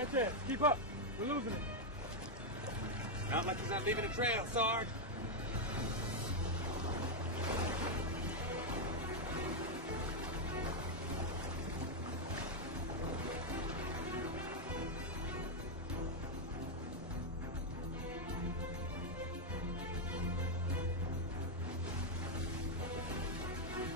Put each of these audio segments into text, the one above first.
Sanchez, keep up. We're losing him. Not like he's not leaving a trail, Sarge.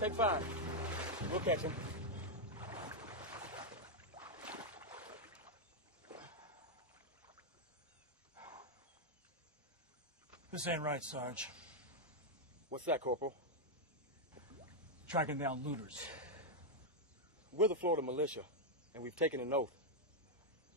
Take 5. We'll catch him. This ain't right, Sarge. What's that, Corporal? Tracking down looters. We're the Florida militia, and we've taken an oath.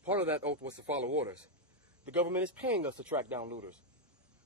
Part of that oath was to follow orders. The government is paying us to track down looters.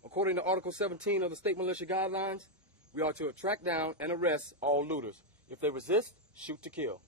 According to Article 17 of the State Militia Guidelines, we are to track down and arrest all looters. If they resist, shoot to kill.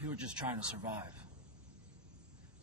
People are just trying to survive.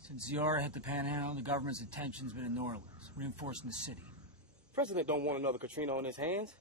Since Ziara hit the Panhandle, the government's attention's been in New Orleans, reinforcing the city. President don't want another Katrina on his hands.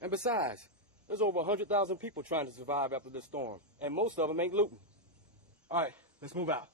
And besides, there's over 100,000 people trying to survive after this storm, and most of them ain't looting. All right, let's move out.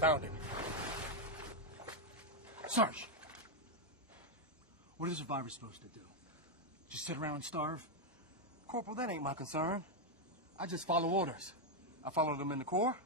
Found him. Sarge! What are the survivors supposed to do? Just sit around and starve? Corporal, that ain't my concern. I just follow orders. I followed them in the Corps,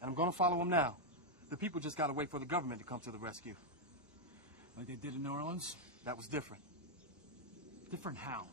and I'm gonna follow them now. The people just gotta wait for the government to come to the rescue. Like they did in New Orleans? That was different. Different how?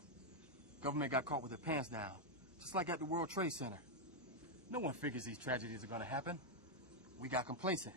Government got caught with their pants down, just like at the World Trade Center. No one figures these tragedies are gonna happen. We got complacent.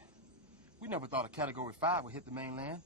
We never thought a Category 5 would hit the mainland.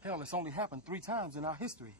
Hell, it's only happened 3 times in our history.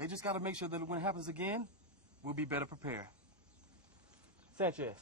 They just got to make sure that when it happens again, we'll be better prepared. Sanchez,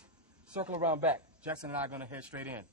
circle around back. Jackson and I are going to head straight in.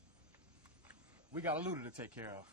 We got a looter to take care of.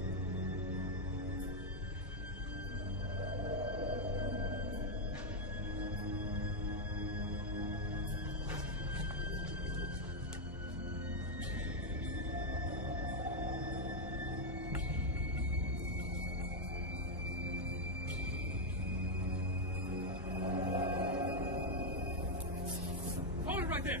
Right there.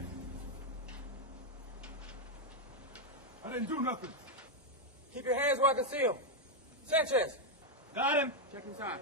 I didn't do nothing. Keep your hands where I can see them. Sanchez. Got him. Check inside.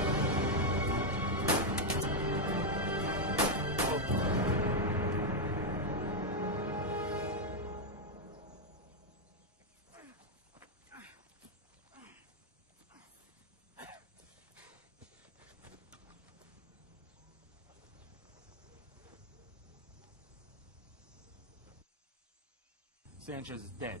Sanchez is dead.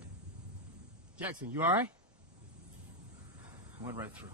Jackson, you all right? Went right through.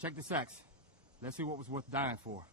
Check the sacks. Let's see what was worth dying for.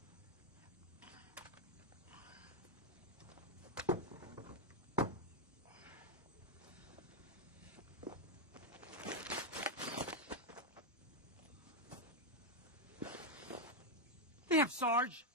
Damn, Sarge!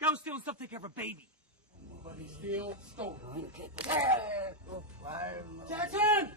Guy was stealing stuff to take care of a baby. But he still stole it. Jackson!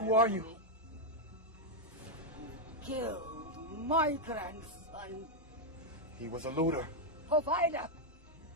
Who are you? Killed my grandson, He was a looter. provider.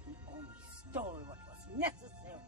He only stole what was necessary.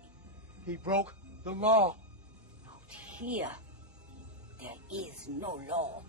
He broke the law. Out here, there is no law.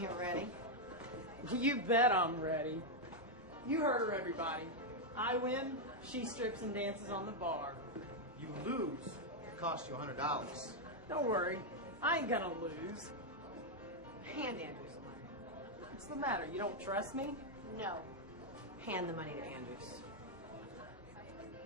You ready? You bet I'm ready. You heard her, everybody. I win, she strips and dances on the bar. You lose, it costs you $100. Don't worry, I ain't gonna lose. Hand Andrews the money. What's the matter, you don't trust me? No. Hand the money to Andrews.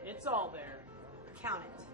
It's all there. Count it.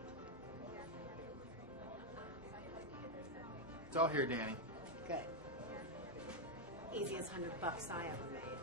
It's all here, Danny. Good. Easiest $100 I ever made.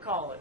Call it.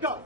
Go!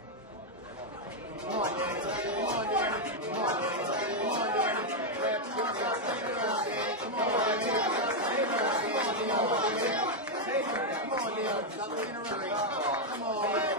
Come on, Danny. Come on, Danny. Come on, Danny. Come on, Danny. Grab your gun. Take her out, Danny. Come on, Danny. Take her out, Danny. Come on, Danny. Take her out. Come on, Danny. Stop leaning around. Come on, Danny.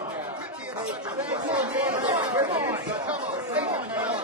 Come on, Danny. Come on. Come on. Come on, Danny.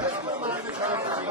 Let's go, man. Come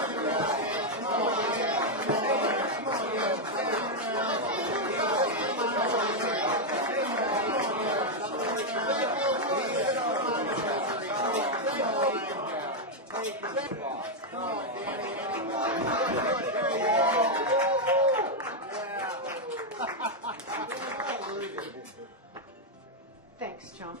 Thanks, chump.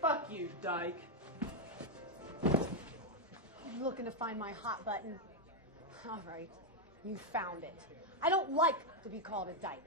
Fuck you, dyke. Looking to find my hot button? All right, you found it. I don't like to be called a dyke.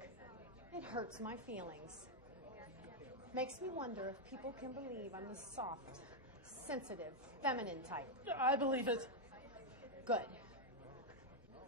It hurts my feelings. Makes me wonder if people can believe I'm the soft, sensitive, feminine type. I believe it. Good.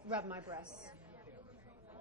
Rub my breasts.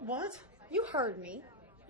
What? You heard me.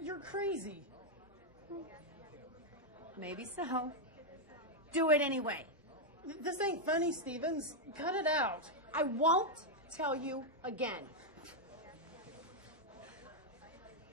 You're crazy. Maybe so. Do it anyway. This ain't funny, Stevens. Cut it out. I won't tell you again.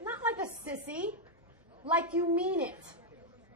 Not like a sissy. Like you mean it.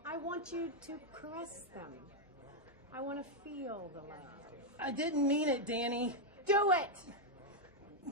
I want you to caress them. I want to feel the love. I didn't mean it, Danny. Do it!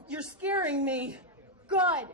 You're scaring me. Good.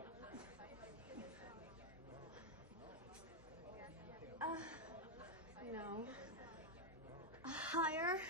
No. Higher.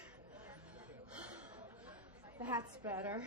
That's better.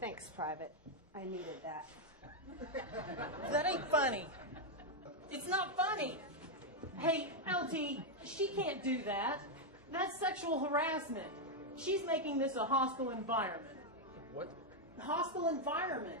Thanks, Private. I needed that. That ain't funny. It's not funny. Hey, LT, she can't do that. That's sexual harassment. She's making this a hostile environment. What? Hostile environment.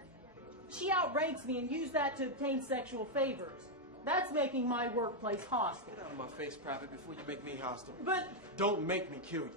She outranks me and used that to obtain sexual favors. That's making my workplace hostile. Get out of my face, Private, before you make me hostile. But Don't make me kill you.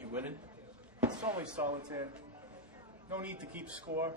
You winning? It's only solitaire. No need to keep score.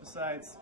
Besides,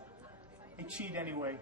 I cheat anyway.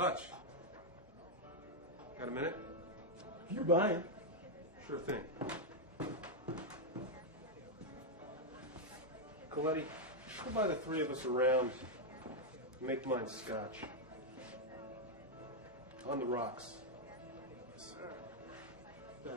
Hutch. Got a minute? You buying? Sure thing. Coletti, go buy the three of us around. Make mine scotch. On the rocks. Yes, sir.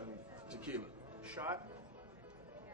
Tequila. Shot?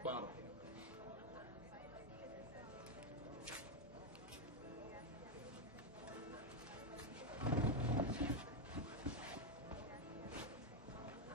Bottle.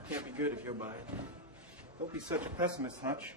Can't be good if you're buying. Don't be such a pessimist, Hutch.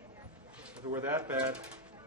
If it were that bad,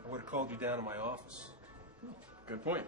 I would have called you down to my office. Good point.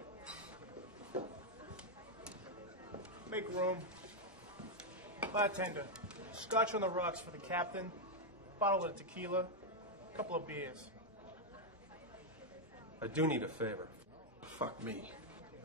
Make room. Bartender, scotch on the rocks for the captain, bottle of tequila, couple of beers. I do need a favor. Fuck me.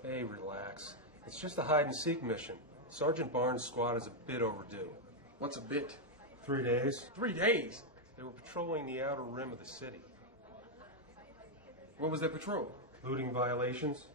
Hey, relax. It's just a hide-and-seek mission. Sergeant Barnes' squad is a bit overdue. What's a bit? 3 days. 3 days? They were patrolling the outer rim of the city. What was their patrol? Looting violations.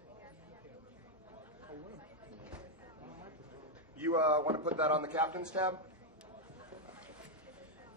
You want to put that on the captain's tab?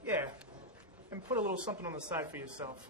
Yeah, and put a little something on the side for yourself.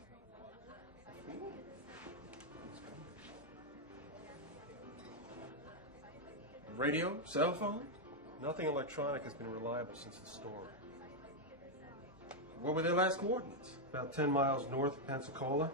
Radio? Cell phone? Nothing electronic has been reliable since the storm. What were their last coordinates? About 10 miles north of Pensacola.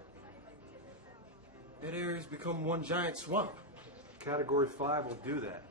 That area's become one giant swamp. Category 5 will do that.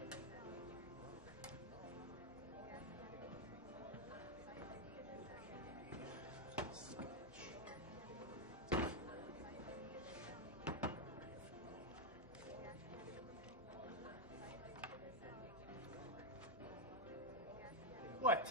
What?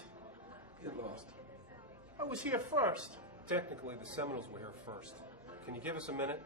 Get lost. I was here first. Technically, the Seminoles were here first. Can you give us a minute?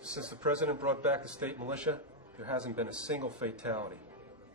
Since the president brought back the state militia, there hasn't been a single fatality.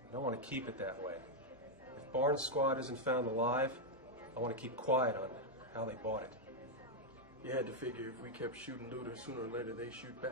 I don't want to keep it that way. If Barnes' squad isn't found alive, I want to keep quiet on how they bought it. You had to figure if we kept shooting looters, sooner or later they shoot back.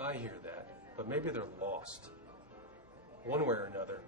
I hear that, but maybe they're lost. One way or another,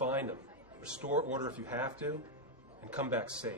find them, restore order if you have to, and come back safe.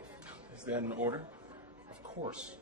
Is that an order? Of course.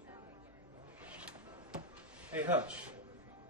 Hey, Hutch,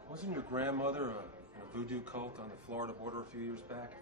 wasn't your grandmother in a voodoo cult on the Florida border a few years back?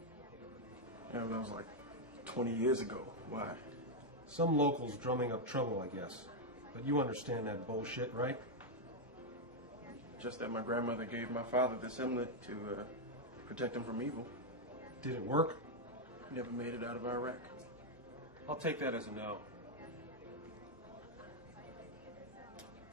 Yeah, that was like 20 years ago. Why? Some locals drumming up trouble, I guess. But you understand that bullshit, right? Just that my grandmother gave my father this amulet to protect him from evil. Did it work? Never made it out of Iraq. I'll take that as a no.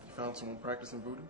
You found someone practicing voodoo?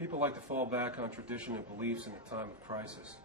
People like to fall back on tradition and beliefs in a time of crisis.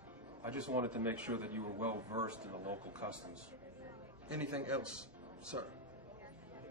I just wanted to make sure that you were well versed in the local customs. Anything else, sir?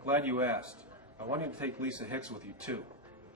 Glad you asked. I want you to take Lisa Hicks with you, too.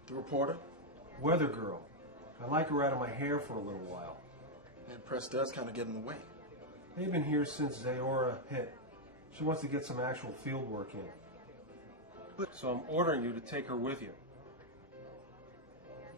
The reporter? Weather girl. I like her out of my hair for a little while. That press does kind of get in the way. They've been here since Zaora hit. She wants to get some actual field work in. So I'm ordering you to take her with you.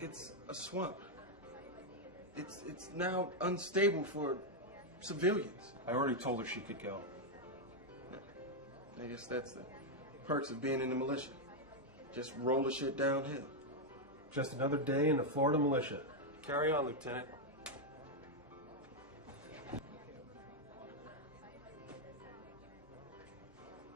It's a swamp. It's now unstable for civilians. I already told her she could go. I guess that's the perks of being in the militia. Just roll the shit downhill. Just another day in the Florida militia. Carry on, Lieutenant.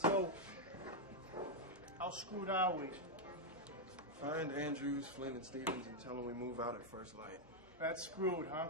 So, how screwed are we? Find Andrews, Flynn, and Stevens and tell them we move out at first light. That's screwed, huh?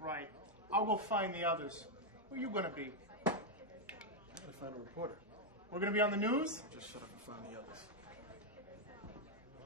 Right. I'll go find the others. Who you gonna be? I gotta find a reporter. We're gonna be on the news? Just shut up and find the others.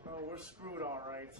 Oh, we're screwed, all right.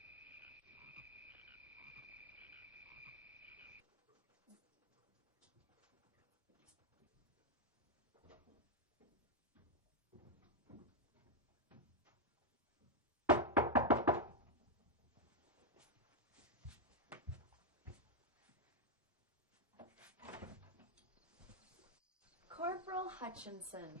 Corporal Hutchinson.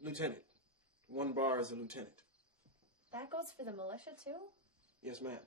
Lieutenant. 1 bar is a lieutenant. That goes for the militia, too? Yes, ma'am.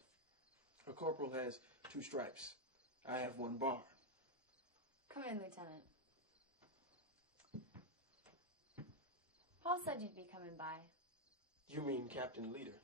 A corporal has 2 stripes. I have 1 bar. Come in, Lieutenant. Paul said you'd be coming by. You mean Captain Leader?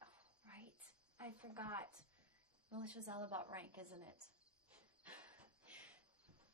Oh, right. I forgot. Militia's all about rank, isn't it?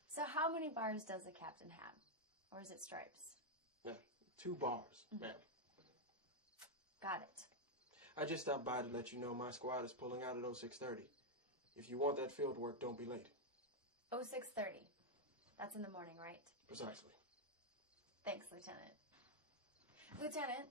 So how many bars does the captain have? Or is it stripes? 2 bars, ma'am. Got it. I just stopped by to let you know my squad is pulling out at 0630. If you want that field work, don't be late. 0630. That's in the morning, right? Precisely. Thanks, Lieutenant. Lieutenant,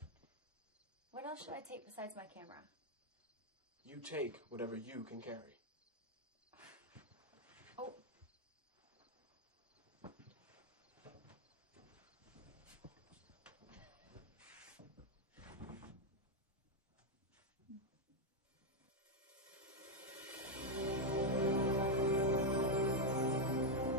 what else should I take besides my camera? You take whatever you can carry. Oh.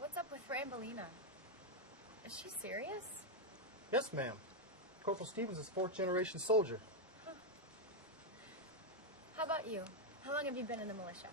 What's up with Rambolina? Is she serious? Yes, ma'am. Corporal Stevens is 4th-generation soldier. Huh. How about you? How long have you been in the militia?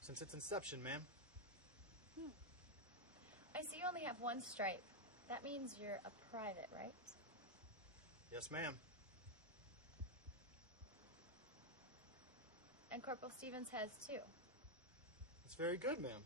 Since its inception, ma'am. I see you only have 1 stripe. That means you're a private, right? Yes, ma'am. And Corporal Stevens has 2. That's very good, ma'am.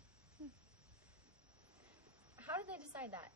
How did they decide that?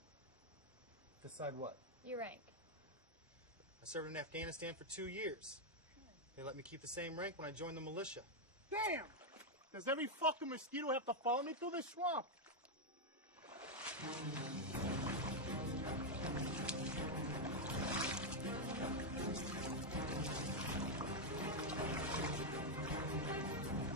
Decide what? Your rank. I served in Afghanistan for 2 years. They let me keep the same rank when I joined the militia. Damn! Does every fucking mosquito have to follow me through this swamp?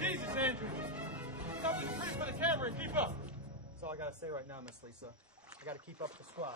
Jesus, Andrew! Something's pretty for the camera and keep up! That's all I gotta say right now, Miss Lisa. I gotta keep up with the squad.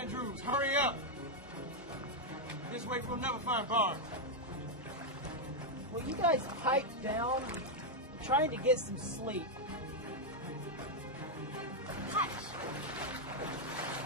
Andrews, hurry up! This way we'll never find Barnes. Will you guys pipe down? I'm trying to get some sleep. Hutch!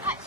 Hutch!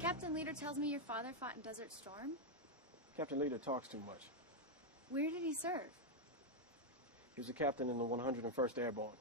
Captain Leader tells me your father fought in Desert Storm? Captain Leader talks too much. Where did he serve? He was a captain in the 101st Airborne.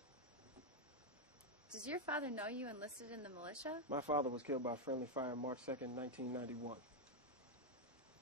Does your father know you enlisted in the militia? My father was killed by friendly fire March 2nd, 1991.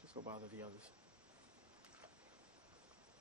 Just go bother the others.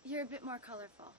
You're a bit more colorful.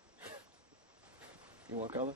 You want color?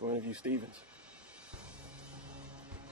Go interview Stevens.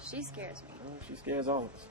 She scares me. Well, she scares all of us.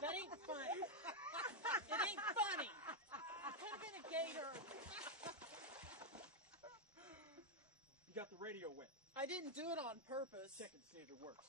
That ain't funny. It ain't funny. It could have been a gator. You got the radio wet. I didn't do it on purpose. Check and see if it works.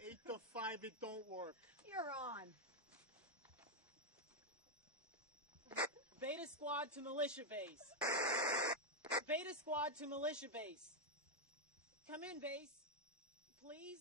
8 to 5, it don't work. You're on. Beta squad to militia base. Beta squad to militia base. Come in, base. Please.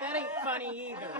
That ain't funny either.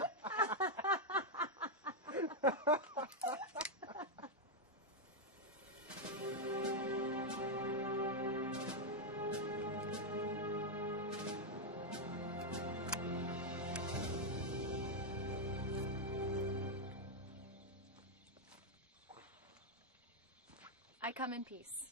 I come in peace.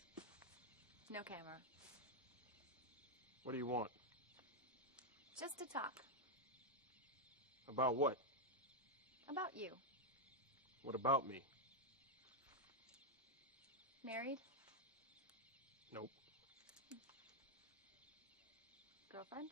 No camera. What do you want? Just to talk. About what? About you. What about me? Married? Nope. Girlfriend?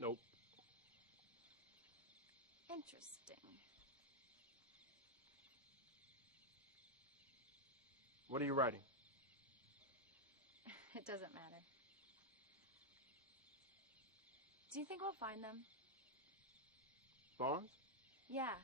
Nope. Interesting. What are you writing? It doesn't matter. Do you think we'll find them? Barnes? Yeah,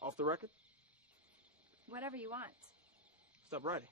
Off the record? whatever you want. Stop writing.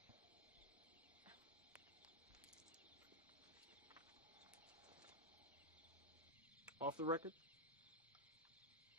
Off the record?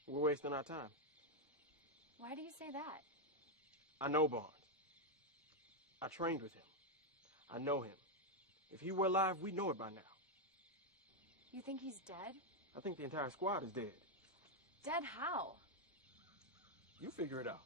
We're wasting our time. Why do you say that? I know Barnes. I trained with him. I know him. If he were alive, we'd know it by now. You think he's dead? I think the entire squad is dead. Dead how? You figure it out.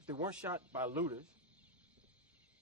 If they weren't shot by looters,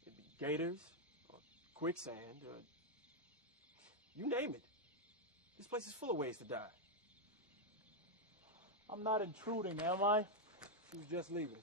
it'd be gators, or quicksand, or you name it. This place is full of ways to die. I'm not intruding, am I? She was just leaving.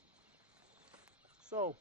So,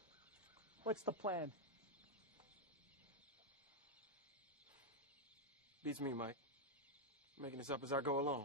what's the plan? Beats me, Mike. I'm making this up as I go along.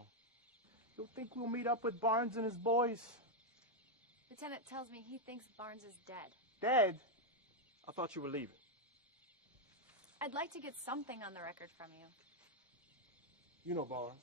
You think we'll meet up with Barnes and his boys? Lieutenant tells me he thinks Barnes is dead. Dead? I thought you were leaving. I'd like to get something on the record from you. You know Barnes.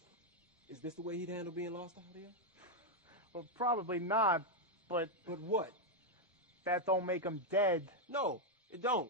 Is this the way he'd handle being lost out here? Well, probably not, but... But what? That don't make him dead. No, it don't.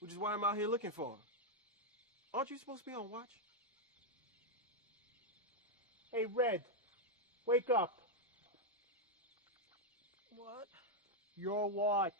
Which is why I'm out here looking for him. Aren't you supposed to be on watch? Hey, Red, wake up. What? Your watch.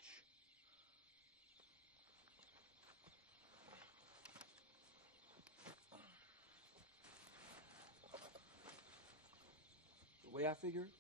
The way I figure it,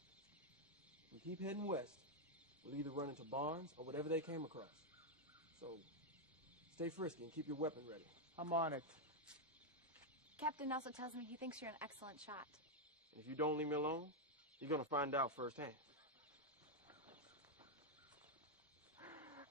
we keep heading west. We'll either run into Barnes or whatever they came across. So, stay frisky and keep your weapon ready. I'm on it. Captain also tells me he thinks you're an excellent shot. And if you don't leave me alone, you're going to find out firsthand.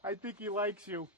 I think he likes you.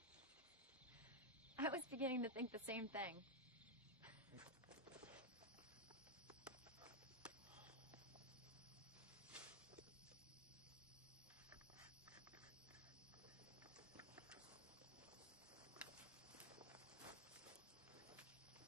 I was beginning to think the same thing.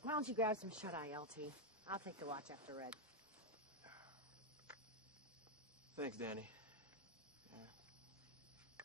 Why don't you grab some shut-eye, LT? I'll take the watch after Red. Thanks, Danny. Yeah.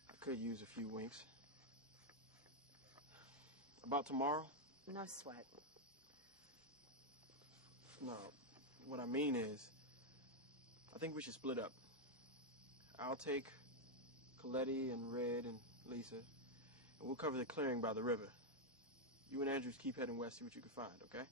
I could use a few winks. About tomorrow? No sweat. No, what I mean is, I think we should split up. I'll take Coletti and Red and Lisa, and we'll cover the clearing by the river. You and Andrews keep heading west, see what you can find, okay?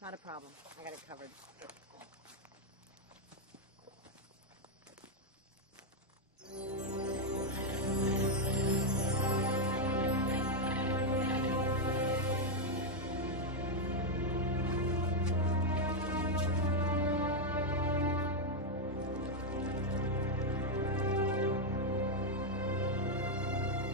Not a problem. I got it covered.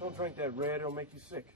Don't drink that Red, it'll make you sick.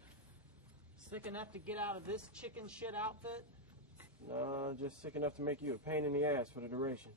Sick enough to get out of this chicken shit outfit? No, just sick enough to make you a pain in the ass for the duration.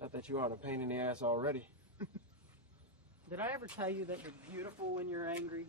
Not that you aren't a pain in the ass already. Did I ever tell you that you're beautiful when you're angry?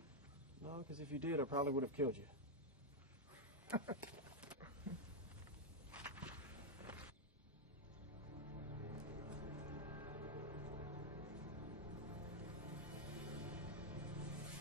No, because if you did, I probably would have killed you.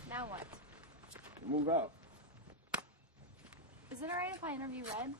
Now what? Move out. Is it alright if I interview Red?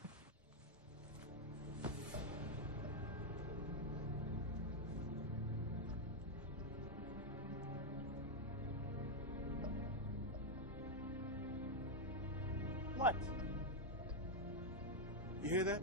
What? You hear that?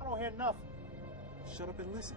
I don't hear nothing. Shut up and listen.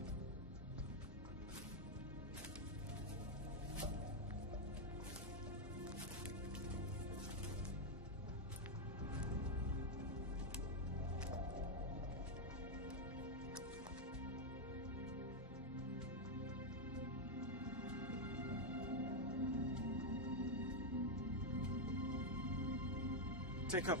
Take cover.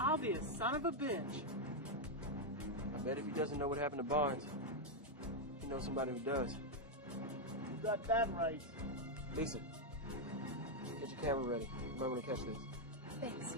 I'll be a son of a bitch. I bet if he doesn't know what happened to Barnes, he knows somebody who does. You got that right. Lisa, get your camera ready. You might want to catch this. Thanks.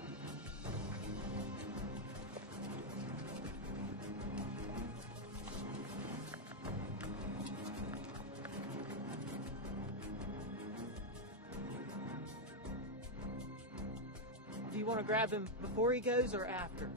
Do you want to grab him before he goes or after?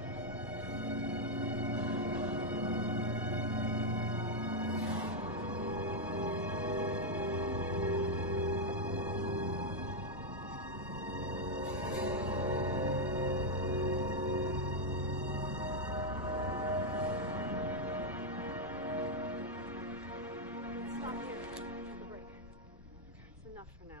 enough for now.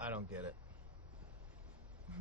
I don't get it.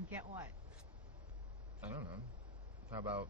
Get what? I don't know. How about,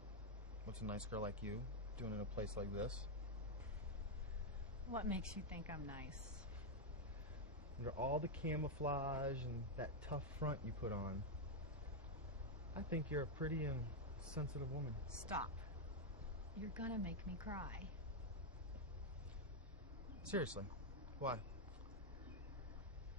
what's a nice girl like you doing in a place like this? What makes you think I'm nice? Under all the camouflage and that tough front you put on, I think you're a pretty and sensitive woman. Stop. You're gonna make me cry. Seriously, why?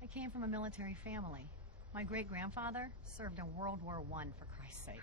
I came from a military family. My great-grandfather served in World War I, for Christ's sake.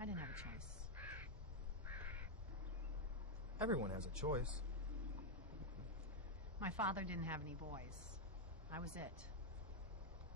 I didn't have a choice. Everyone has a choice. My father didn't have any boys. I was it.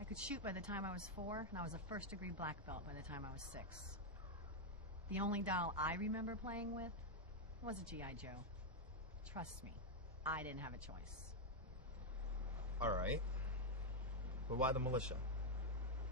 I could shoot by the time I was 4, and I was a first-degree black belt by the time I was 6. The only doll I remember playing with was a G.I. Joe. Trust me, I didn't have a choice. All right. But why the militia?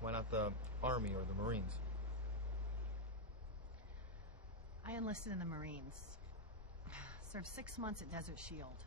Why not the Army or the Marines? I enlisted in the Marines. Served 6 months at Desert Shield.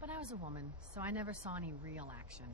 But I was a woman, so I never saw any real action.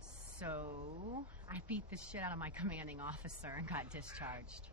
So I beat the shit out of my commanding officer and got discharged.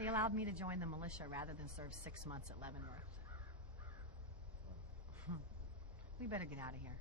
They allowed me to join the militia rather than serve 6 months at Leavenworth. We better get out of here.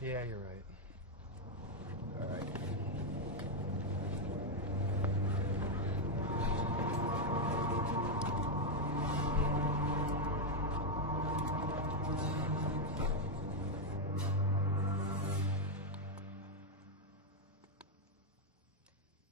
Yeah, you're right. All right.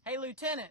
Hey, Lieutenant.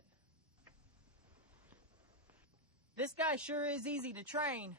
This guy sure is easy to train.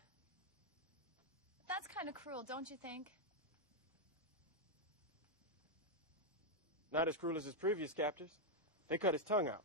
That's kind of cruel, don't you think? Not as cruel as his previous captors. They cut his tongue out.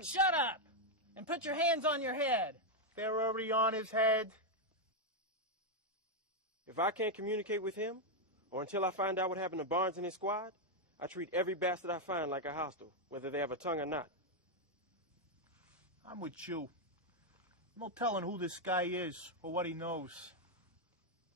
Shut up! And put your hands on your head. They're already on his head. If I can't communicate with him, or until I find out what happened to Barnes and his squad, I treat every bastard I find like a hostile, whether they have a tongue or not. I'm with you. No telling who this guy is or what he knows.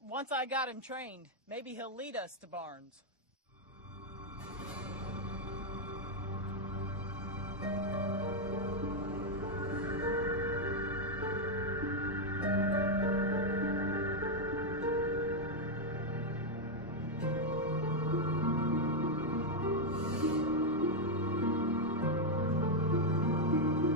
Once I got him trained, maybe he'll lead us to Barnes.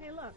Hey, look.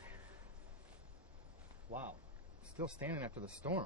Wow. Still standing after the storm.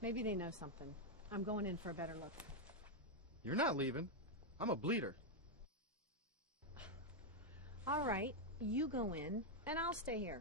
Maybe they know something. I'm going in for a better look. You're not leaving. I'm a bleeder. All right, you go in, and I'll stay here.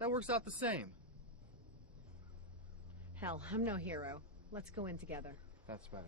That works out the same. Hell, I'm no hero. Let's go in together. That's better.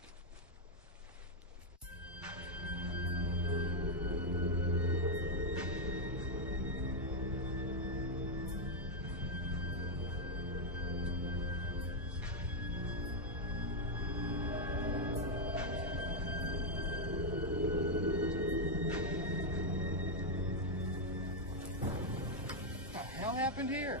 What the hell happened here?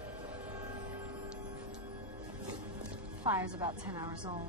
Fire's about 10 hours old.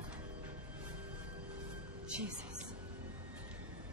Jesus.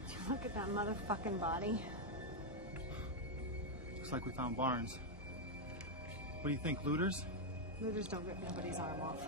Do you look at that motherfucking body? Looks like we found Barnes. What do you think, looters? Looters don't rip nobody's arm off.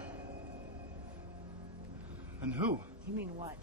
And who? You mean what?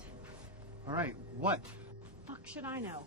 All right, what? Fuck should I know?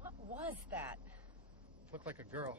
What was that? Looked like a girl.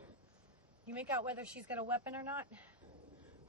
You make out whether she's got a weapon or not?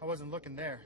I wasn't looking there.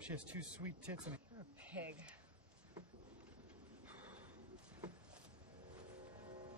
She has two sweet tits and You're a pig.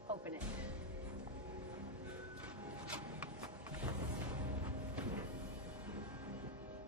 Open it.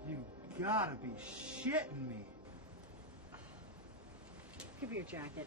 You gotta be shitting me. Give me your jacket.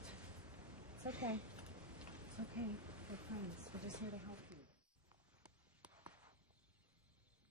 It's okay. It's okay. We're friends. We're just here to help you.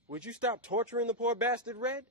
Would you stop torturing the poor bastard, Red?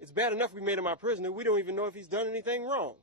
It's bad enough we made him our prisoner. We don't even know if he's done anything wrong.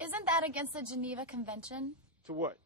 Isn't that against the Geneva Convention? To what?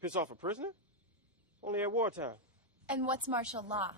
Piss off a prisoner? Only at wartime. And what's martial law?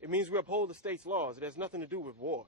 It means we uphold the state's laws. It has nothing to do with war.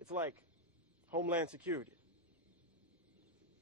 It's like Homeland Security.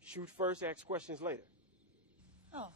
Shoot first, ask questions later. Oh,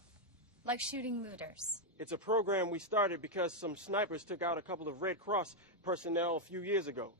like shooting looters. It's a program we started because some snipers took out a couple of Red Cross personnel a few years ago.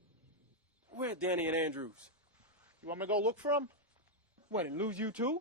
Where are Danny and Andrews? You want me to go look for them? What, and lose you too?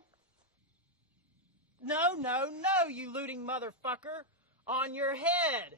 No, no, no, you looting motherfucker! On your head!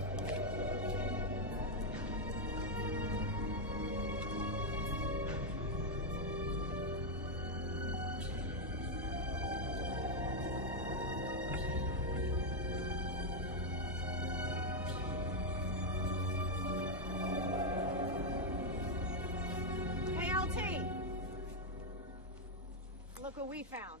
Look what we found.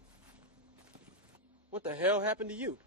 What the hell happened to you?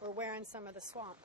We're wearing some of the swamp.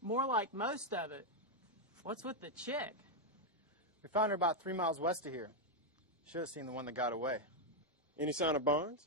More like most of it. What's with the chick? We found her about 3 miles west of here. Should have seen the one that got away. Any sign of Barnes?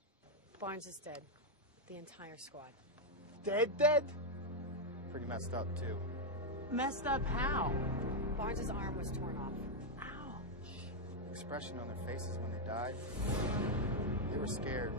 Barnes is dead. The entire squad. Dead? Pretty messed up, too. Messed up how? Barnes's arm was torn off. The expression on their faces when they died, they were scared.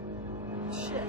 Shit.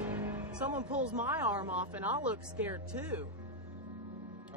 Someone pulls my arm off and I'll look scared too.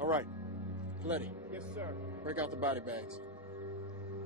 All right. Letty. Yes, sir. Break out the body bags.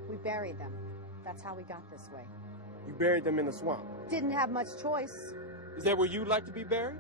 We buried them. That's how we got this way. You buried them in the swamp. Didn't have much choice. Is that where you'd like to be buried?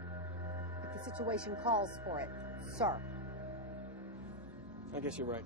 If the situation calls for it, sir. I guess you're right.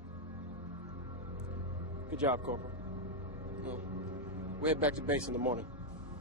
Good job, Corporal. Well, we'll head back to base in the morning.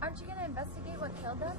Aren't you going to investigate what killed them?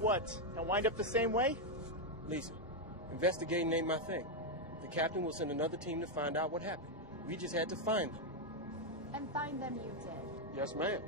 What? They'll wind up the same way? Lisa, investigating ain't my thing. The captain will send another team to find out what happened. We just had to find them. And find them you did. Yes, ma'am.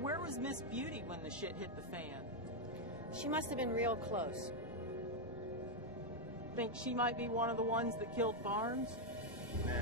Where was Miss Beauty when the shit hit the fan? She must have been real close. Think she might be one of the ones that killed Barnes? Nah.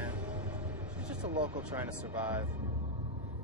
She's just a local trying to survive.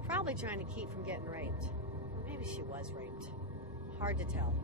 Probably trying to keep from getting raped. Maybe she was raped. Hard to tell.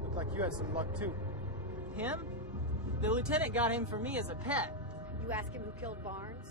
Looked like you had some luck, too. Him? The lieutenant got him for me as a pet. You ask him who killed Barnes?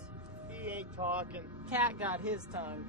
He ain't talking. Cat got his tongue.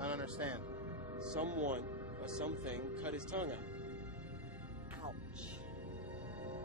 I don't understand. Someone or something cut his tongue out. Ouch.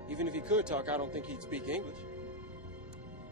Even if he could talk, I don't think he'd speak English.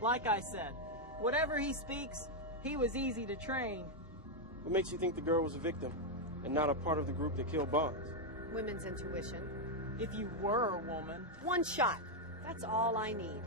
Like I said, whatever he speaks, he was easy to train. What makes you think the girl was a victim and not a part of the group that killed Barnes? Women's intuition. If you were a woman. One shot. That's all I need.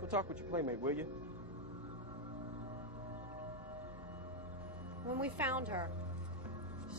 Go talk with your playmate, will you? When we found her,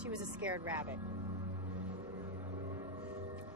she was a scared rabbit.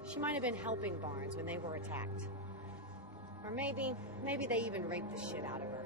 She might have been helping Barnes when they were attacked. Or maybe they even raped the shit out of her.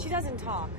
She doesn't talk.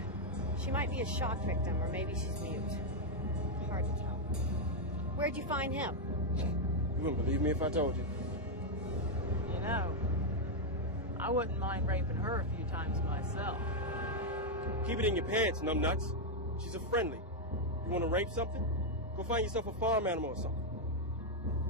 She might be a shock victim, or maybe she's mute. Hard to tell. Where'd you find him? You wouldn't believe me if I told you. You know, I wouldn't mind raping her a few times myself. Keep it in your pants, numbnuts. She's a friendly. You want to rape something? Go find yourself a farm animal or something.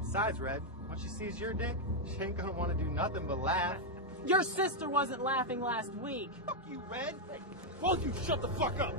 Besides, Red, once she sees your dick, she ain't gonna want to do nothing but laugh. Your sister wasn't laughing last week. Fuck you, Red. Both you shut the fuck up!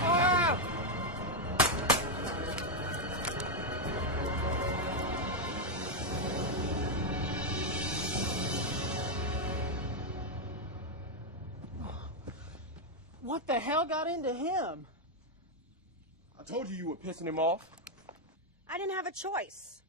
Ah! What the hell got into him? I told you were pissing him off. I didn't have a choice.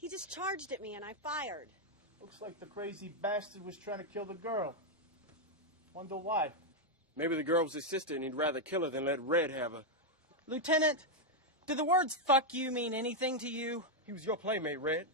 He just charged at me and I fired. Looks like the crazy bastard was trying to kill the girl. Wonder why. Maybe the girl was his sister and he'd rather kill her than let Red have her. Lieutenant, do the words fuck you mean anything to you? He was your playmate, Red.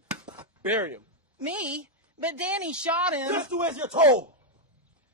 Bury him. Me? But Danny shot him. Just do as you're told!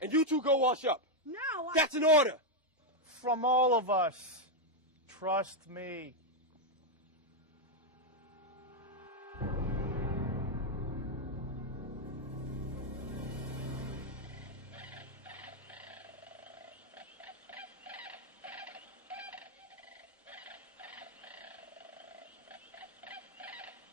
And you two go wash up. No, That's an order! From all of us. Trust me.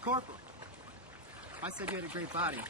Corporal, I said you had a great body. Did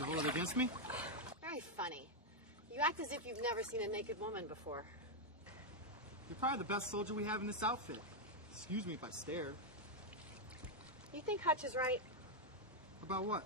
you hold it against me? Very funny. You act as if you've never seen a naked woman before. You're probably the best soldier we have in this outfit. Excuse me if I stare. You think Hutch is right? About what?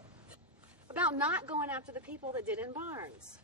About not going after the people that did in Barnes.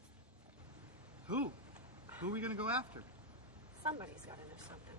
Who? Who are we gonna go after? Somebody's got to know something.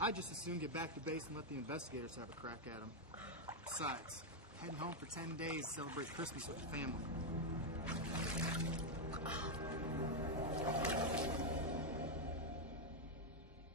I'd just as soon get back to base and let the investigators have a crack at him. Besides, heading home for 10 days to celebrate Christmas with the family.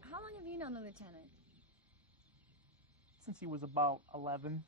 How long have you known the lieutenant? Since he was about 11.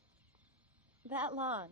That long?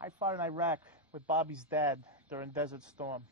I fought in Iraq with Bobby's dad during Desert Storm.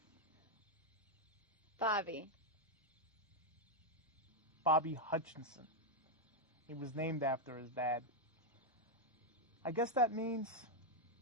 Bobby. Bobby Hutchinson. He was named after his dad. I guess that means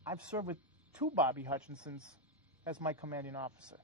I've served with 2 Bobby Hutchinsons as my commanding officer.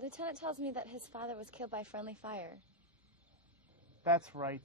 Lieutenant tells me that his father was killed by friendly fire. That's right.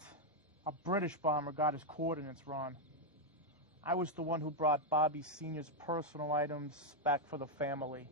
A British bomber got his coordinates wrong. I was the one who brought Bobby Sr.'s personal items back for the family.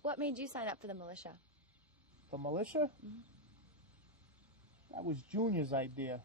What made you sign up for the militia? The militia? That was Junior's idea.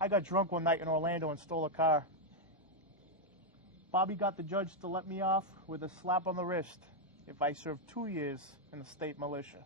I got drunk one night in Orlando and stole a car. Bobby got the judge to let me off with a slap on the wrist if I served 2 years in the state militia.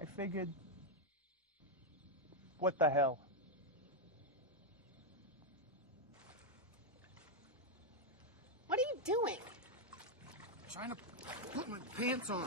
I figured, what the hell? What are you doing? Trying to put my pants on.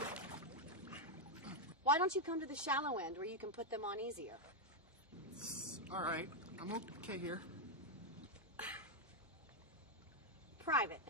Why don't you come to the shallow end where you can put them on easier? All right, I'm okay here. Private.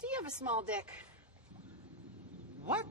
Do you have a small dick? What?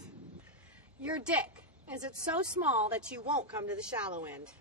Your dick. Is it so small that you won't come to the shallow end?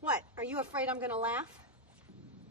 What, are you afraid I'm gonna laugh?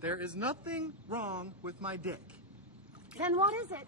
There is nothing wrong with my dick. Then what is it?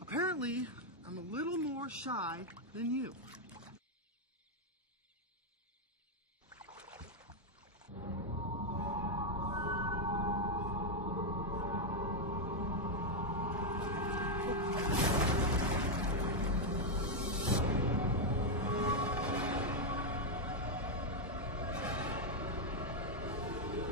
Apparently, I'm a little more shy than you.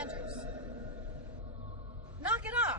Andrews. Knock it off.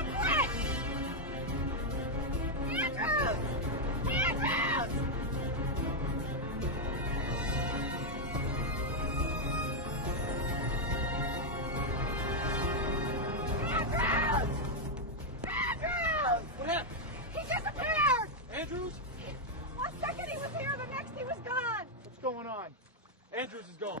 Andrews is gone.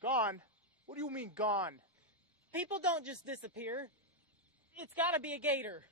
Gone? What do you mean gone? People don't just disappear. It's gotta be a gator.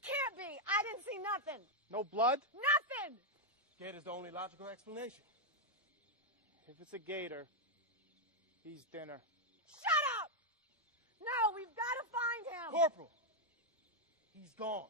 Can't be. I didn't see nothing. No blood? Nothing. Gator's the only logical explanation. If it's a gator, he's dinner. Shut up! No, we've got to find him. Corporal, he's gone.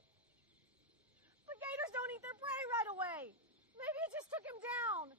But gators don't eat their prey right away. Maybe it just took him down.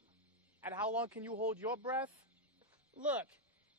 And how long can you hold your breath? Look,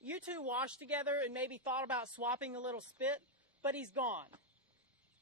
you two washed together and maybe thought about swapping a little spit, but he's gone.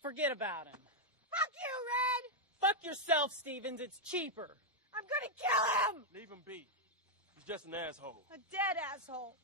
Forget about him. Fuck you, Red! Fuck yourself, Stevens. It's cheaper. I'm gonna kill him! Leave him be. He's just an asshole. A dead asshole.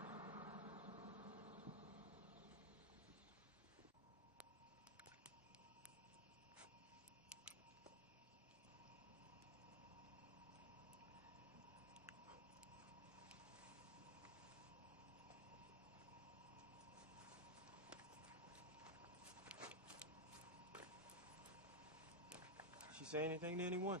She say anything to anyone?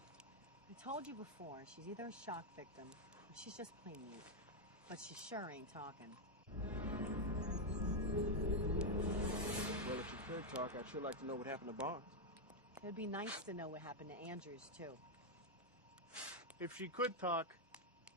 I told you before, she's either a shock victim or she's just plain mute. But she sure ain't talking. Well, if she could talk, I'd sure like to know what happened to Barnes. It'd be nice to know what happened to Andrews, too. If she could talk,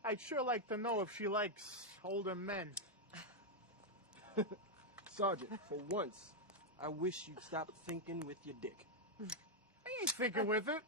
I'd sure like to know if she likes older men. Sergeant, for once, I wish you'd stop thinking with your dick. I ain't thinking with it.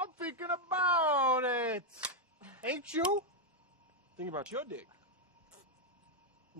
I'm thinking about it. Ain't you? Think about your dick.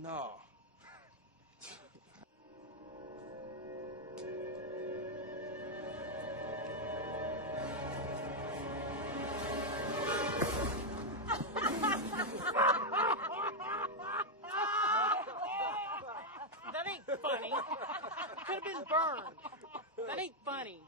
No. That ain't funny. Could have been burned. That ain't funny.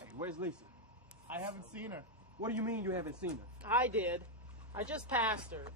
Hey, where's Lisa? I haven't seen her. What do you mean you haven't seen her? I did. I just passed her.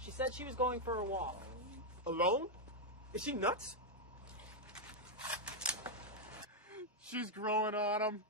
She said she was going for a walk. Alone? Is she nuts? She's growing on him.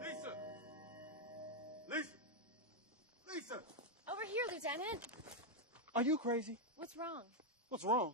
Lisa! Lisa! Lisa! Over here, Lieutenant. Are you crazy? What's wrong? What's wrong?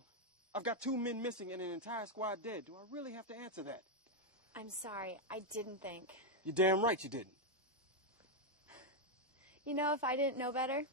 I've got 2 men missing and an entire squad dead. Do I really have to answer that? I'm sorry. I didn't think. You're damn right you didn't. You know, if I didn't know better,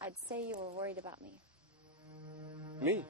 I'd say you were worried about me. Me?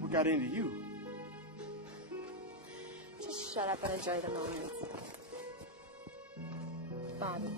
What got into you? Just shut up and enjoy the moment. Bobby.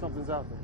Something's out there.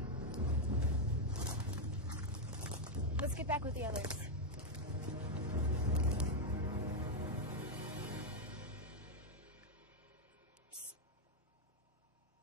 Let's get back with the others.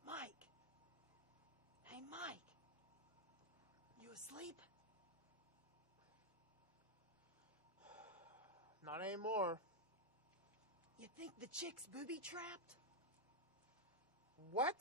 Mike. Hey, Mike. You asleep? Not anymore. You think the chick's booby-trapped? What?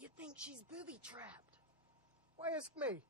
You think she's booby-trapped? Why ask me?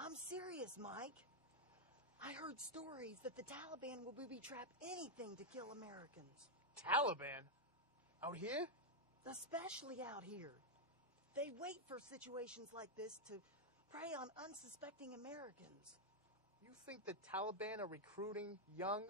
I'm serious, Mike. I heard stories that the Taliban will booby-trap anything to kill Americans. Taliban? Out here? Especially out here. They wait for situations like this to prey on unsuspecting Americans. You think the Taliban are recruiting young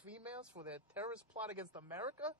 females for their terrorist plot against America?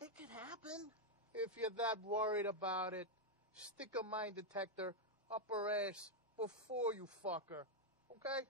It could happen. If you're that worried about it, stick a mine detector up her ass before you fuck her, okay?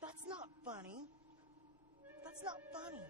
That's not funny. That's not funny.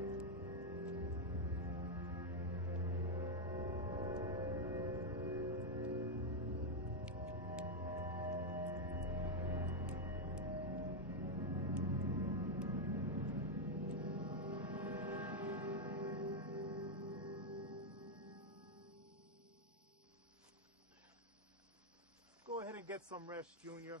and get some rest, Junior.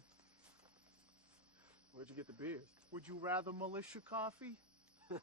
Where'd you get the beers? Would you rather militia coffee? No,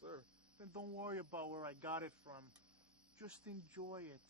sir. Then don't worry about where I got it from. Just enjoy it.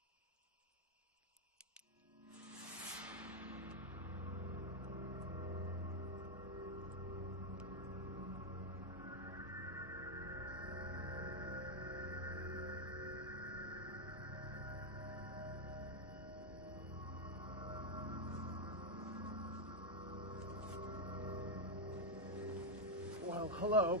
Well, hello.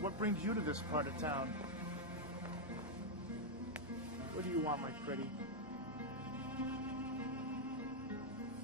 What brings you to this part of town? What do you want, my pretty?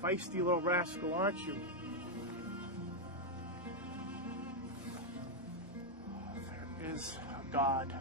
Feisty little rascal, aren't you? There is a God.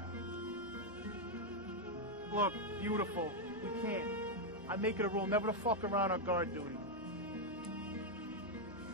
Look, beautiful. We can't. I make it a rule never to fuck around on guard duty.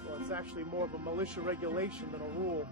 Well, it's actually more of a militia regulation than a rule.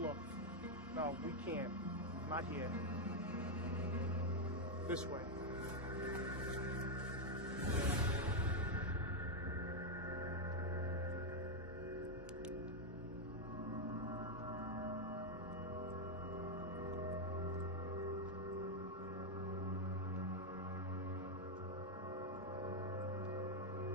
Look, no, we can't. Not here. This way.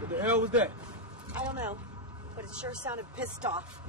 What the hell was that? I don't know, but it sure sounded pissed off.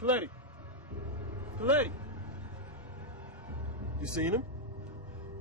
Coletti! Coletti! You seen him?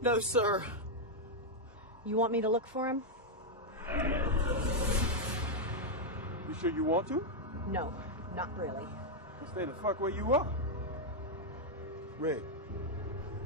No, sir. You want me to look for him? You sure you want to? No, not really. Then stay the fuck where you are. Red,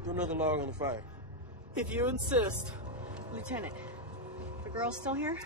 throw another log on the fire. If you insist. Lieutenant, the girl's still here?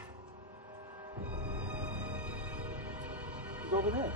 He's over there.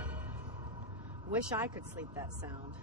Wish I could sleep that sound.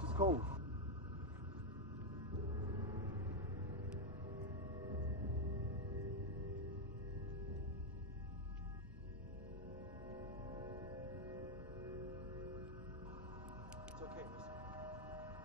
She's cold. It's okay, mister.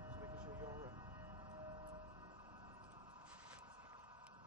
Just making sure you're all right.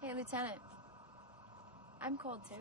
Hey, Lieutenant. I'm cold too.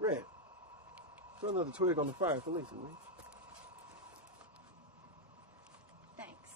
Red, throw another twig on the fire for Lisa, will you? Thanks.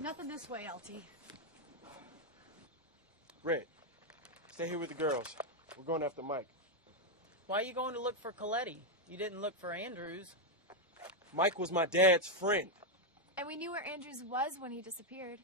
Nothing this way, LT. Red, stay here with the girls. We're going after Mike. Why are you going to look for Coletti? You didn't look for Andrews. Mike was my dad's friend. And we knew where Andrews was when he disappeared.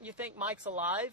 You think Mike's alive?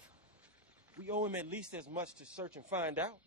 We owe him at least as much to search and find out.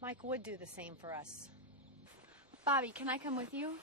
Mike would do the same for us. Bobby, can I come with you?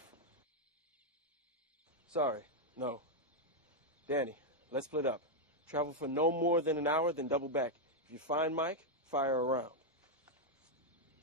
Sorry, no. Danny, let's split up. Travel for no more than an hour, then double back. If you find Mike, fire around.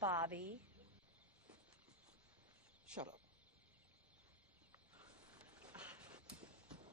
Bobby. Shut up.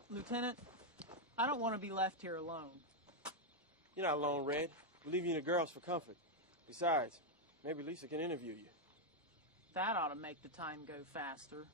Lieutenant, I don't want to be left here alone. You're not alone, Red. We're leaving you the girls for comfort. Besides, maybe Lisa can interview you. That ought to make the time go faster.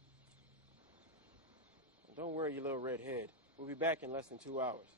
Don't worry, you little red head. We'll be back in less than 2 hours.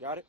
Got it?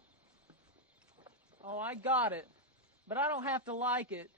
Oh, I got it. But I don't have to like it.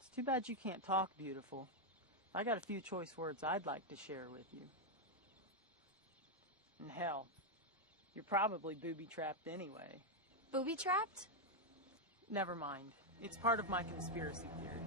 It's too bad you can't talk, beautiful. I got a few choice words I'd like to share with you. And hell, you're probably booby-trapped anyway. Booby-trapped? Never mind. It's part of my conspiracy theory.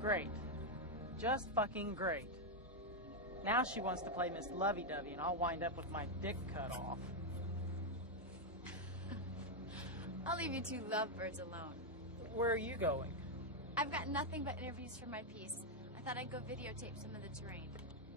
Great. Just fucking great. Now she wants to play Miss Lovey-Dovey, and I'll wind up with my dick cut off. I'll leave you two lovebirds alone. Where are you going? I've got nothing but interviews for my piece. I thought I'd go videotape some of the terrain.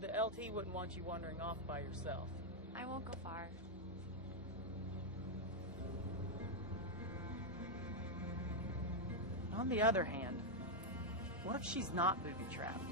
The LT wouldn't want you wandering off by yourself. I won't go far. On the other hand, what if she's not booby-trapped?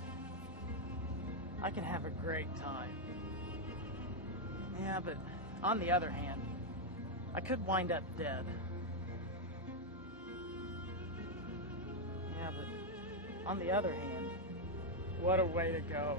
I can have a great time. Yeah, but on the other hand, I could wind up dead. Yeah, but on the other hand, what a way to go.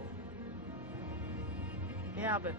Yeah, but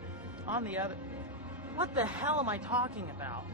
on the other... What the hell am I talking about?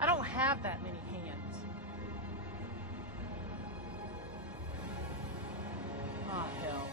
I don't have that many hands. Ah, hell.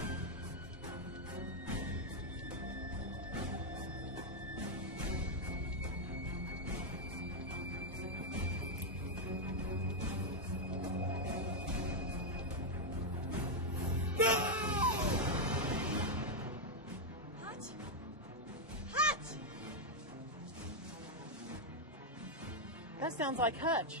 That sounds like Hutch.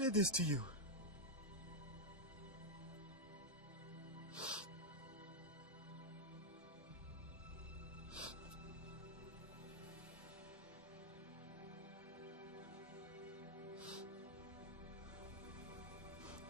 did this to you?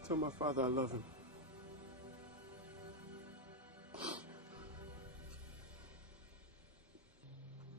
Tell my father I love him.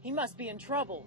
He must be in trouble.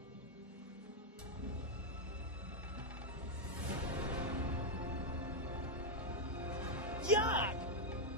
Yuck!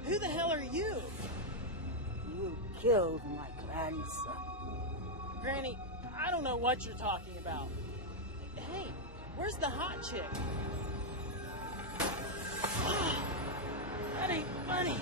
Who the hell are you? You killed my grandson. Granny, I don't know what you're talking about. Hey, where's the hot chick? That ain't funny.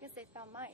Guess they found Mike.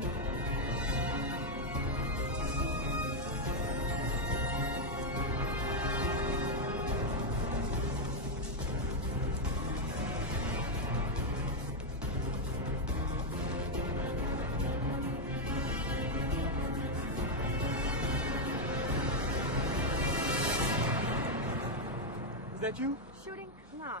Is that you? Shooting? Nah.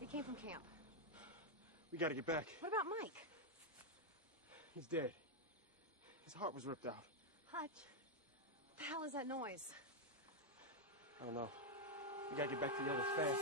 It came from camp. We gotta get back. What about Mike? He's dead. His heart was ripped out. Hutch. What the hell is that noise? I don't know. We gotta get back to the others fast.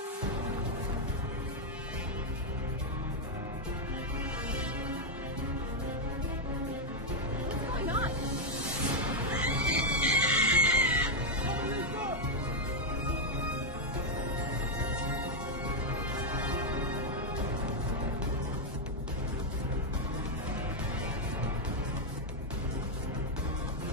What's going on?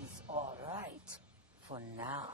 He's all right for now.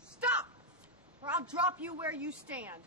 Stop! Or I'll drop you where you stand.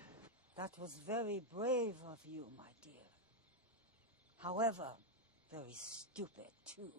That was very brave of you, my dear. However, very stupid, too.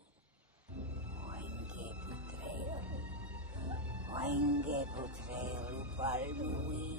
Oinge Putreo Palmui.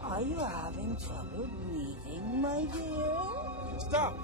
Are you having trouble breathing, my dear? Stop!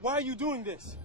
Why are you doing this?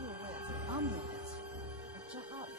You wear the amulet of Jahari.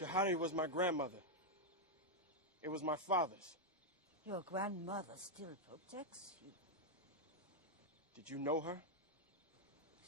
Jahari was my grandmother. It was my father's. Your grandmother still protects you. Did you know her?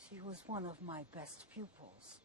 She was one of my best pupils.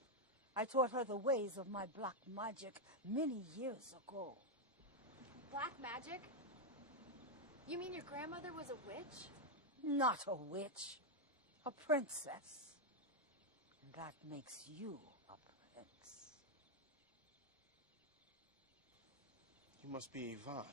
I taught her the ways of my black magic many years ago. Black magic? You mean your grandmother was a witch? Not a witch, a princess. And that makes you a prince. You must be Yvonne.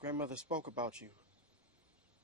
Grandmother spoke about you.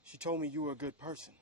She told me you were a good person.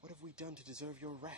What have we done to deserve your wrath?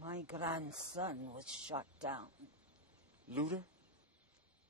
My grandson was shot down. Luther?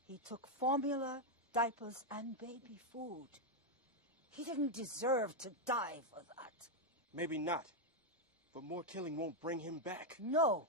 He took formula, diapers, and baby food. He didn't deserve to die for that. Maybe not. But more killing won't bring him back. No,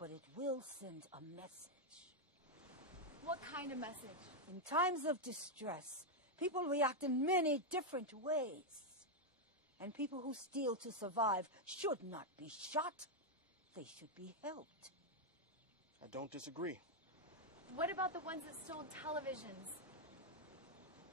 but it will send a message. What kind of message? In times of distress, people react in many different ways. And people who steal to survive should not be shot. They should be helped. I don't disagree. What about the ones that stole televisions?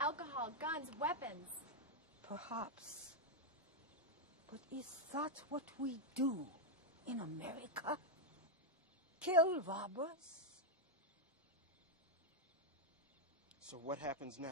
Alcohol, guns, weapons? Perhaps. But is that what we do in America? Kill robbers? So what happens now?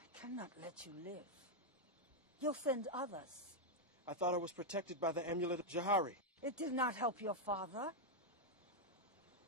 I cannot let you live. You'll send others. I thought I was protected by the amulet of Jahari. It did not help your father.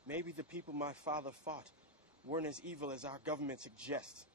Maybe the people my father fought weren't as evil as our government suggests.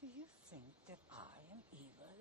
Do you think that I am evil?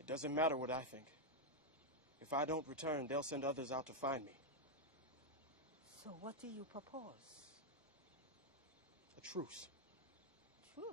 It doesn't matter what I think. If I don't return, they'll send others out to find me. So what do you propose? A truce. Truce?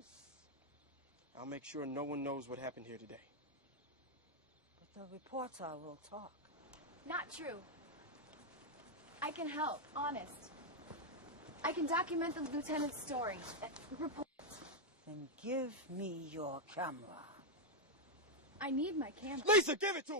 I'll make sure no one knows what happened here today. But the reporter will talk. Not true. I can help, honest. I can document the lieutenant's story. Report. Then give me your camera. I need my camera. Lisa, give it to her!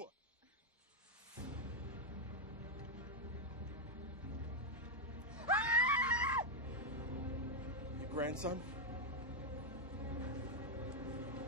Your grandson?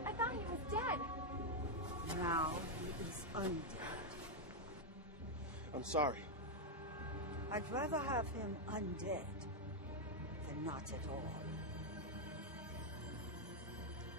I thought he was dead. Now he is undead. I'm sorry. I'd rather have him undead than not at all.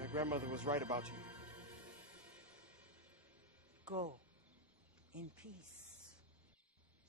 My grandmother was right about you. Go in peace.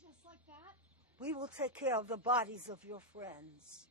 Just like that? We will take care of the bodies of your friends.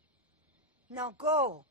Now go.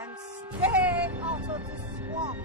And stay out of the swamp.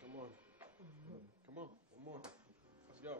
Come on. Come on. One more. Let's go.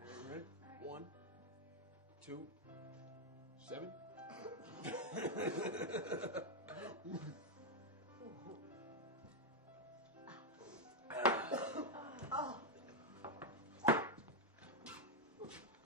You ready? 1, 2, 7.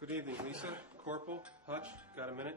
Good evening, Lisa. Corporal, Hutch, got a minute?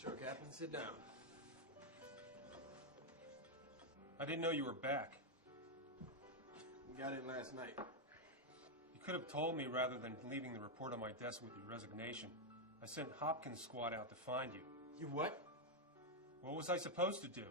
Sure, Captain. Sit down. I didn't know you were back. We got in last night. You could have told me rather than leaving the report on my desk with your resignation. I sent Hopkins' squad out to find you. You what? What was I supposed to do?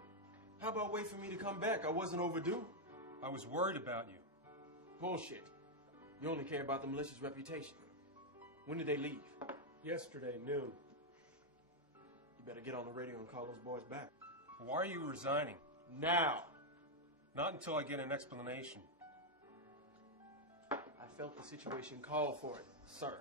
How about wait for me to come back? I wasn't overdue. I was worried about you. Bullshit. You only care about the militia's reputation. When did they leave? Yesterday, noon. You better get on the radio and call those boys back. Why are you resigning? Now! Not until I get an explanation. I felt the situation called for it, sir.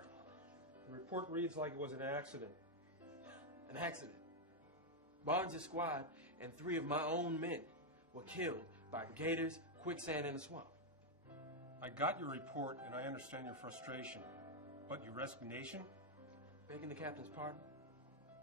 The report reads like it was an accident. An accident? Barnes' squad and 3 of my own men were killed by gators, quicksand, and the swamp. I got your report and I understand your frustration. But your resignation? Begging the captain's pardon,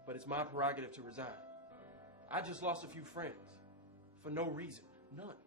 but it's my prerogative to resign. I just lost a few friends. For no reason. None.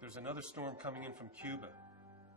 There's another storm coming in from Cuba.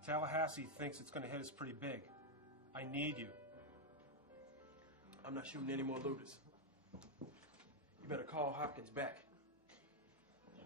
Tallahassee thinks it's going to hit us pretty big. I need you. I'm not shooting any more looters. You better call Hopkins back.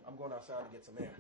I'm going outside to get some air.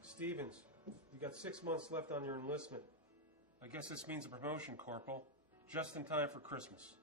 Stevens, you got 6 months left on your enlistment. I guess this means a promotion, Corporal. Just in time for Christmas.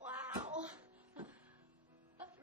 Wow.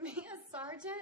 Me a sergeant?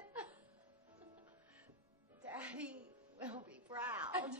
Daddy will be proud.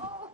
Oh.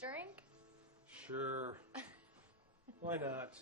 Drink? Sure. Why not?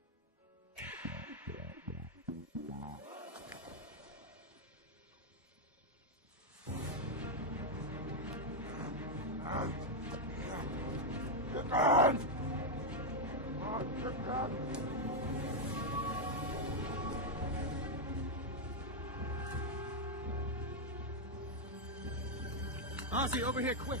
Ozzy, over here, quick.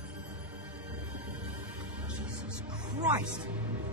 Jesus Christ!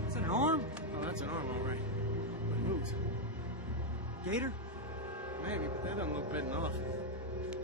Is that an arm? Oh, that's an arm, all right. But whose? Gator? Maybe, but that doesn't look bitten off.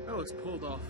That looks pulled off.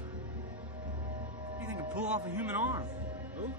You think can pull off a human arm? Who?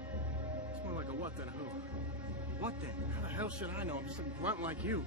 It's more like a what than a who. What then? How the hell should I know? I'm just a grunt like you.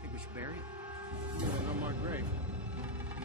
Think we should bury it? You got an unmarked grave.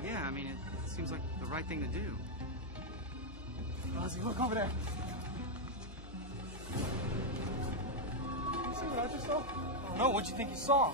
Yeah, I mean, Seems like the right thing to do. Ozzy, look over there. You see what I just saw? Oh, no, what'd you think you saw?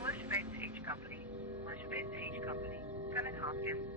Militia Base H Company. Militia Base H Company. Lieutenant Hopkins.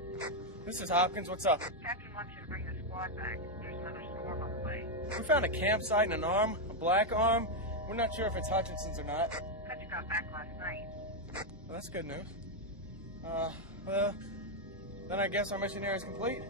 This is Hopkins. What's up? Captain wants you to bring the squad back. There's another storm on the way. We found a campsite and an arm, a black arm. We're not sure if it's Hutchinson's or not. Hutch got back last night. Well, that's good news. Well, then I guess our mission here is complete.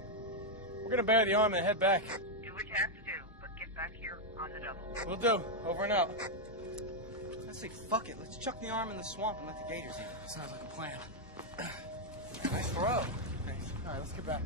We're gonna bury the arm and head back. Do what you have to do, but get back here on the double. We'll do. Over and out. I say fuck it. Let's chuck the arm in the swamp and let the gators eat it. Sounds like a plan. Nice throw. Thanks. All right, let's get back.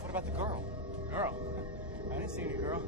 What about the girl? Girl? I didn't see any girl.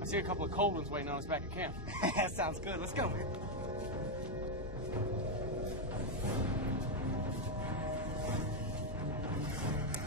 I see a couple of cold ones waiting on us back at camp. That sounds good. Let's go.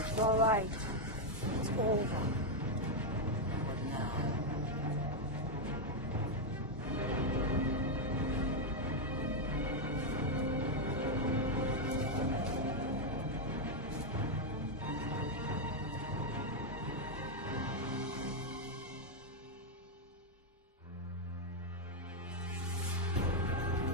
It's all right. It's over. But now,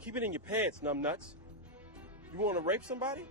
Keep it in your pants, numbnuts. You want to rape somebody?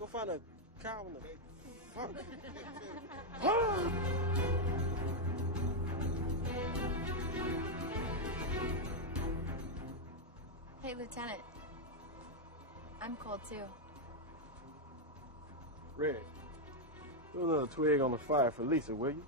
Go find a cow in the... Hey, Lieutenant. I'm cold too. Red, throw another twig on the fire for Lisa, will you?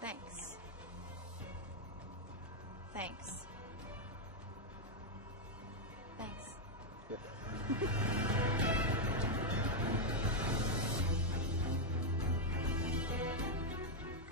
Thanks. Thanks. Thanks.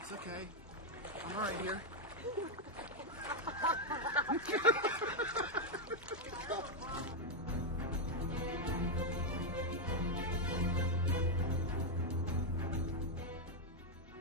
It's okay. I'm all right here.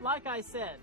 Like I said,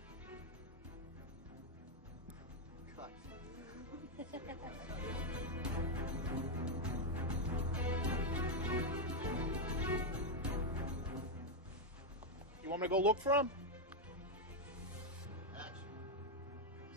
You want me to go look for him?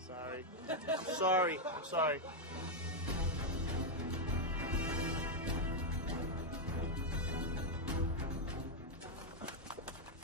Sorry. I'm sorry. I'm sorry.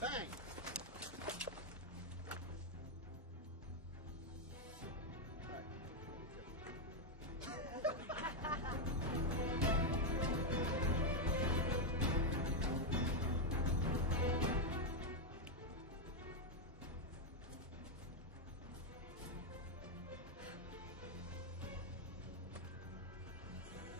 Bang!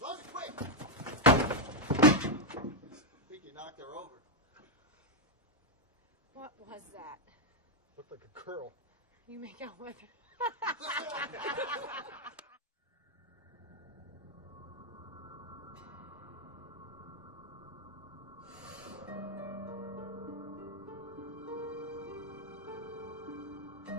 Close it quick! I think you knocked her over. What was that? Looked like a curl. You make out with her.